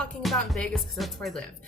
talking about in Vegas because that's where I live.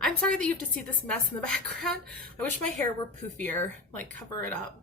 I'm sorry that you have to see this mess in the background. I wish my hair were poofier, like cover it up.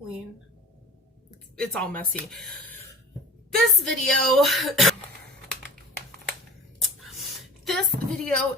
Lean. It's all messy. This video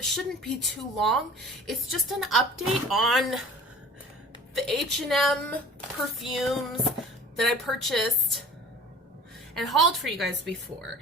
shouldn't be too long. It's just an update on the H&M perfumes that I purchased and hauled for you guys before.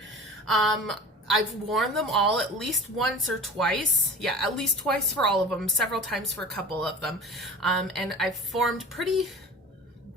I've worn them all at least once or twice. Yeah, at least twice for all of them, several times for a couple of them. And I've formed pretty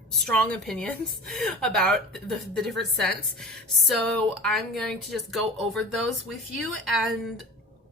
strong opinions about the different scents. So I'm going to just go over those with you. And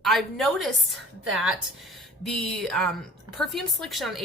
I've noticed that the perfume selection on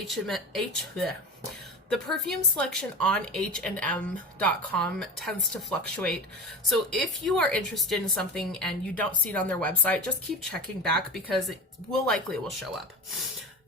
the perfume selection on H&M.com tends to fluctuate. So if you are interested in something and you don't see it on their website, just keep checking back because it will show up.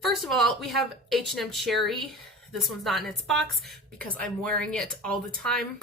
First of all, we have H&M Cherry. This one's not in its box because I'm wearing it all the time.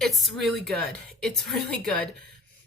It's really good. It's really good.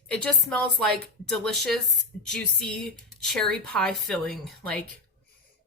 It just smells like delicious, juicy cherry pie filling, like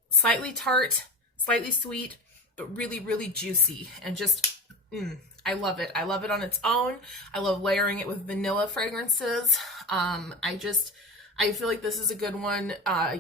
slightly tart, slightly sweet, but really, really juicy, and just, I love it. I love it on its own. I love layering it with vanilla fragrances. I feel like this is a good one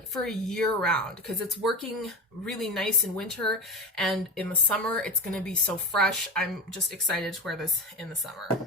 for year round because it's working really nice in winter, and in the summer it's going to be so fresh. I'm just excited to wear this in the summer.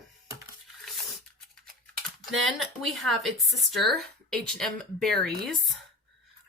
Then we have its sister, H&M Berries.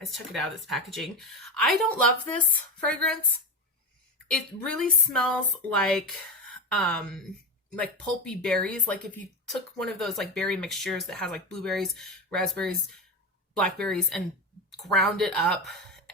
I just took it out of this packaging. I don't love this fragrance. It really smells like pulpy berries. Like if you took one of those like berry mixtures that has like blueberries, raspberries, blackberries, and ground it up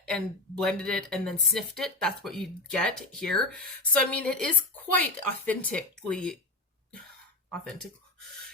and blended it and then sniffed it, that's what you get here. So I mean, it is quite authentic.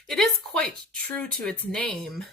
It is quite true to its name,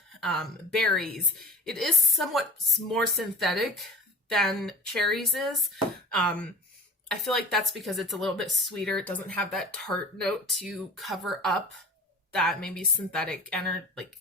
berries. It is somewhat more synthetic than cherries is. I feel like that's because it's a little bit sweeter. It doesn't have that tart note to cover up that maybe synthetic like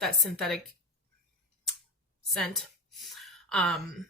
that synthetic scent. I've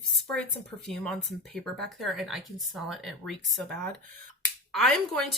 sprayed some perfume on some paper back there and I can smell it. It reeks so bad. I'm going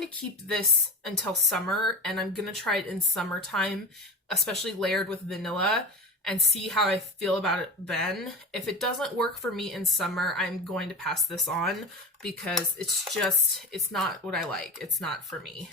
to keep this until summer, and I'm going to try it in summertime, especially layered with vanilla, and see how I feel about it then. If it doesn't work for me in summer, I'm going to pass this on because it's not what I like. It's not for me.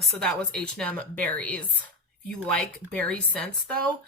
So that was H&M Berries. If you like berry scents though,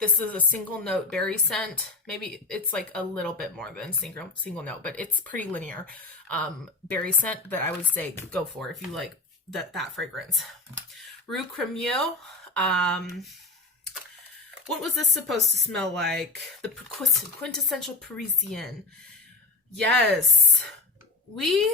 this is a single note berry scent. Maybe it's like a little bit more than single note, but it's pretty linear berry scent that I would say go for if you like that fragrance. Rue C. What was this supposed to smell like? The quintessential Parisian. Yes. Me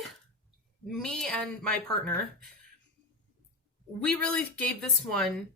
and my partner, we really gave this one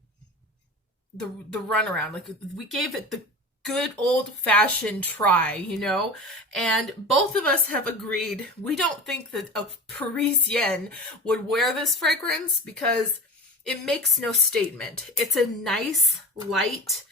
the runaround. Like, we gave it the good old-fashioned try, you know? And both of us have agreed we don't think that a Parisian would wear this fragrance because it makes no statement. It's a nice, light,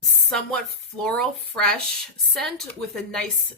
somewhat floral, fresh scent with a nice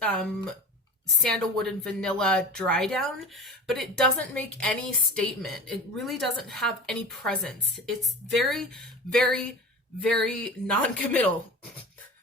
sandalwood and vanilla Drydown, but it doesn't make any statement. It really doesn't have any presence. It's very, very, very non-committal.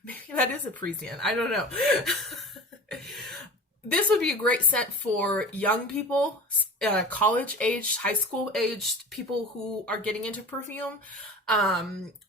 Maybe that is a Parisian. I don't know. This would be a great scent for young people, college-aged, high school-aged people who are getting into perfume,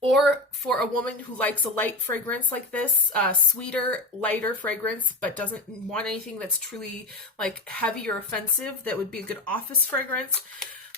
or for a woman who likes a light fragrance like this, sweeter, lighter fragrance, but doesn't want anything that's truly like heavy or offensive. That would be a good office fragrance.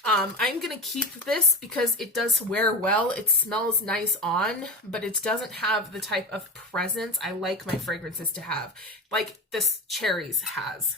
I'm going to keep this because it does wear well. It smells nice on, but it doesn't have the type of presence I like my fragrances to have, like this Cherries has.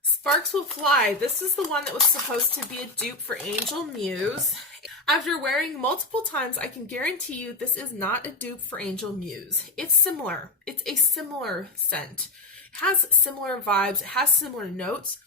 Sparks Will Fly. This is the one that was supposed to be a dupe for Angel Muse. After wearing multiple times, I can guarantee you this is not a dupe for Angel Muse. It's similar. It's a similar scent. It has similar vibes. It has similar notes.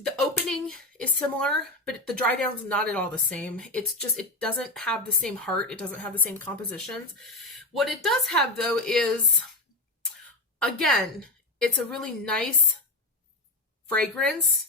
The opening is similar, but the Drydown's not at all the same. It's just, it doesn't have the same heart. It doesn't have the same compositions. What it does have, though, is, again, it's a really nice fragrance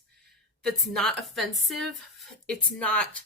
that's not offensive. It's not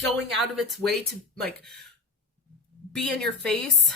going out of its way to, like, be in your face.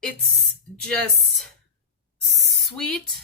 It's just sweet,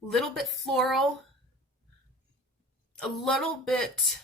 little bit floral, a little bit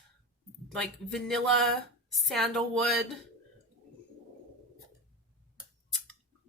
like vanilla, sandalwood,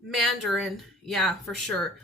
mandarin, yeah, for sure.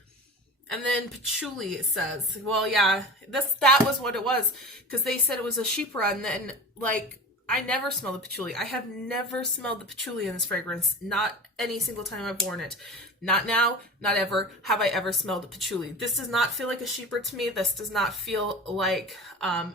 And then patchouli, it says. Well, yeah, that was what it was, because they said it was a chypre, and then, like, I never smell the patchouli. I have never smelled the patchouli in this fragrance. Not any single time I've worn it. Not now, not ever have I ever smelled the patchouli. This does not feel like a chypre to me. This does not feel like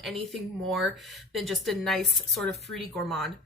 anything more than just a nice sort of fruity gourmand.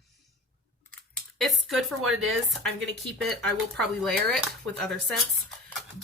It's good for what it is. I'm going to keep it. I will probably layer it with other scents.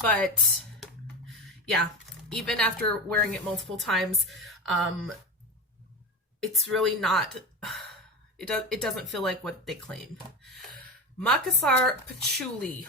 But yeah, even after wearing it multiple times, it's really not... It doesn't feel like what they claim. Makassar Patchouli.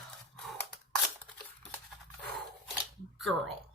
Girl,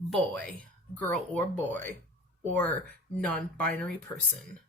boy, girl or boy, or non-binary person.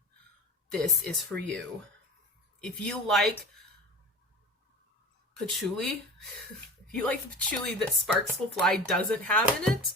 This is for you. If you like patchouli, if you like the patchouli that Sparks Will Fly doesn't have in it,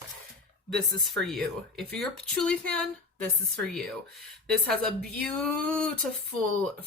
this is for you. If you're a patchouli fan, this is for you. This has a beautiful,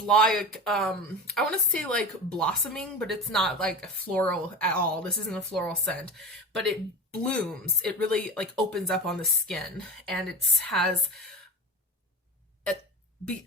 like, I want to say like blossoming, but it's not like a floral at all. This isn't a floral scent, but it blooms. It really like opens up on the skin, and it has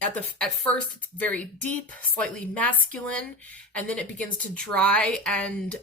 at first it's very deep, slightly masculine, and then it begins to dry, and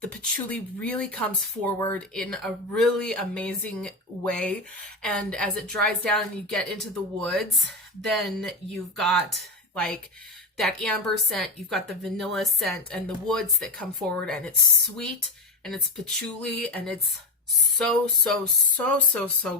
the patchouli really comes forward in a really amazing way. And as it dries down and you get into the woods, then you've got like that amber scent, you've got the vanilla scent and the woods that come forward, and it's sweet and it's patchouli, and it's so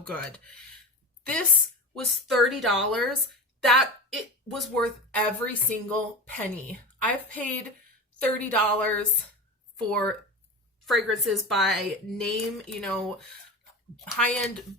good. This was $30. That it was worth every single penny. I've paid $30 for fragrances by name, you know, high-end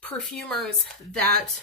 perfumers that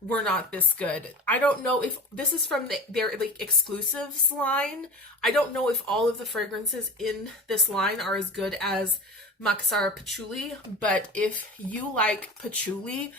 were not this good. I don't know if this is from their like exclusives line. I don't know if all of the fragrances in this line are as good as Makassar Patchouli, but if you like patchouli,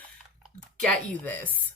get you this.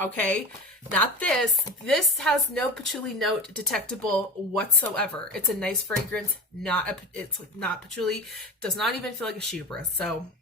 Okay, not this. This has no patchouli note detectable whatsoever. It's a nice fragrance, it's not patchouli. Does not even feel like a chypre, so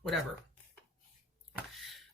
whatever.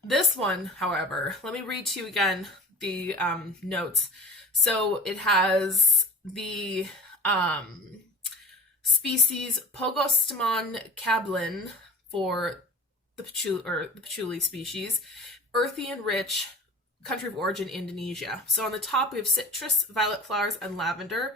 This one, however, let me read to you again the notes. So it has the species Pogostemon cablin for the patchouli species, earthy and rich. Country of origin, Indonesia. So on the top we have citrus, violet flowers, and lavender.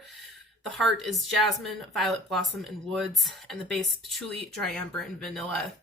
The heart is jasmine, violet blossom, and woods. And the base, patchouli, dry amber, and vanilla.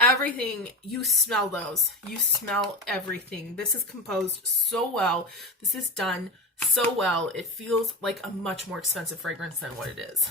Everything, you smell those. You smell everything. This is composed so well. This is done so well. It feels like a much more expensive fragrance than what it is.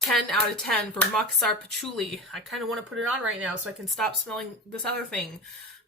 10 out of 10 for Makassar Patchouli. I kind of want to put it on right now so I can stop smelling this other thing,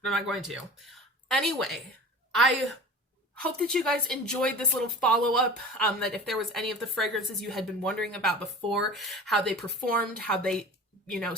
but I'm not going to. Anyway, I hope that you guys enjoyed this little follow-up, that if there was any of the fragrances you had been wondering about before, how they performed, how they, you know,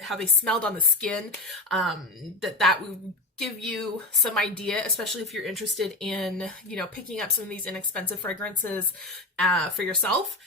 how they smelled on the skin, that would give you some idea, especially if you're interested in, you know, picking up some of these inexpensive fragrances for yourself.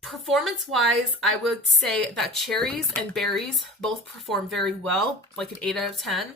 Performance-wise, I would say that cherries and berries both perform very well, like an 8 out of 10.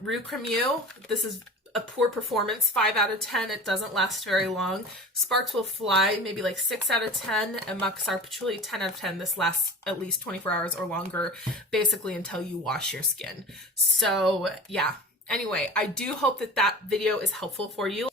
Rue C, this is a poor performance, 5 out of 10. It doesn't last very long. Sparks Will Fly, maybe like 6 out of 10. And Makassar Patchouli, 10 out of 10. This lasts at least 24 hours or longer, basically until you wash your skin. So yeah, anyway, I do hope that that video is helpful for you.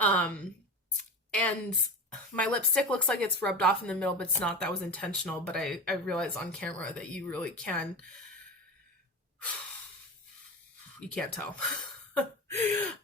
And My lipstick looks like it's rubbed off in the middle, but it's not. That was intentional, but I realized on camera that you really can, you can't tell.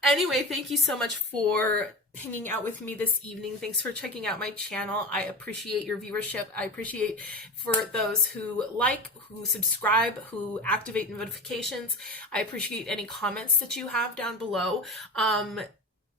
Anyway, thank you so much for hanging out with me this evening. Thanks for checking out my channel. I appreciate your viewership. I appreciate for those who like, who subscribe, who activate notifications. I appreciate any comments that you have down below.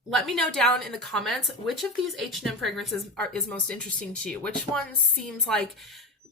Let me know down in the comments which of these H&M fragrances is most interesting to you. Which one seems like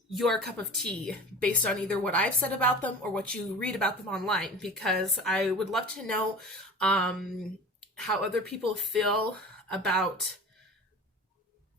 your cup of tea based on either what I've said about them or what you read about them online, because I would love to know how other people feel about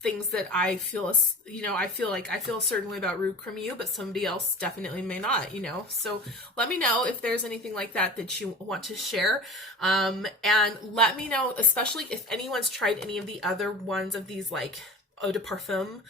things that I feel, you know, I feel a certain way about Rue C, but somebody else definitely may not, you know. So let me know if there's anything like that that you want to share. And let me know, especially if anyone's tried any of the other ones of these like eau de parfum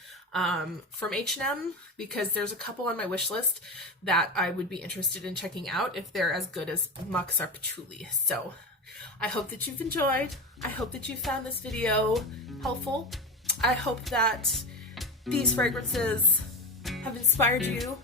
from H&M, because there's a couple on my wish list that I would be interested in checking out if they're as good as Makassar Patchouli. So I hope that you've enjoyed. I hope that you found this video helpful. I hope that these fragrances have inspired you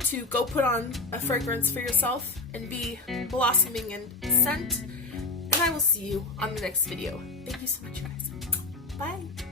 to go put on a fragrance for yourself and be blossoming in scent. And I will see you on the next video. Thank you so much, guys. Bye.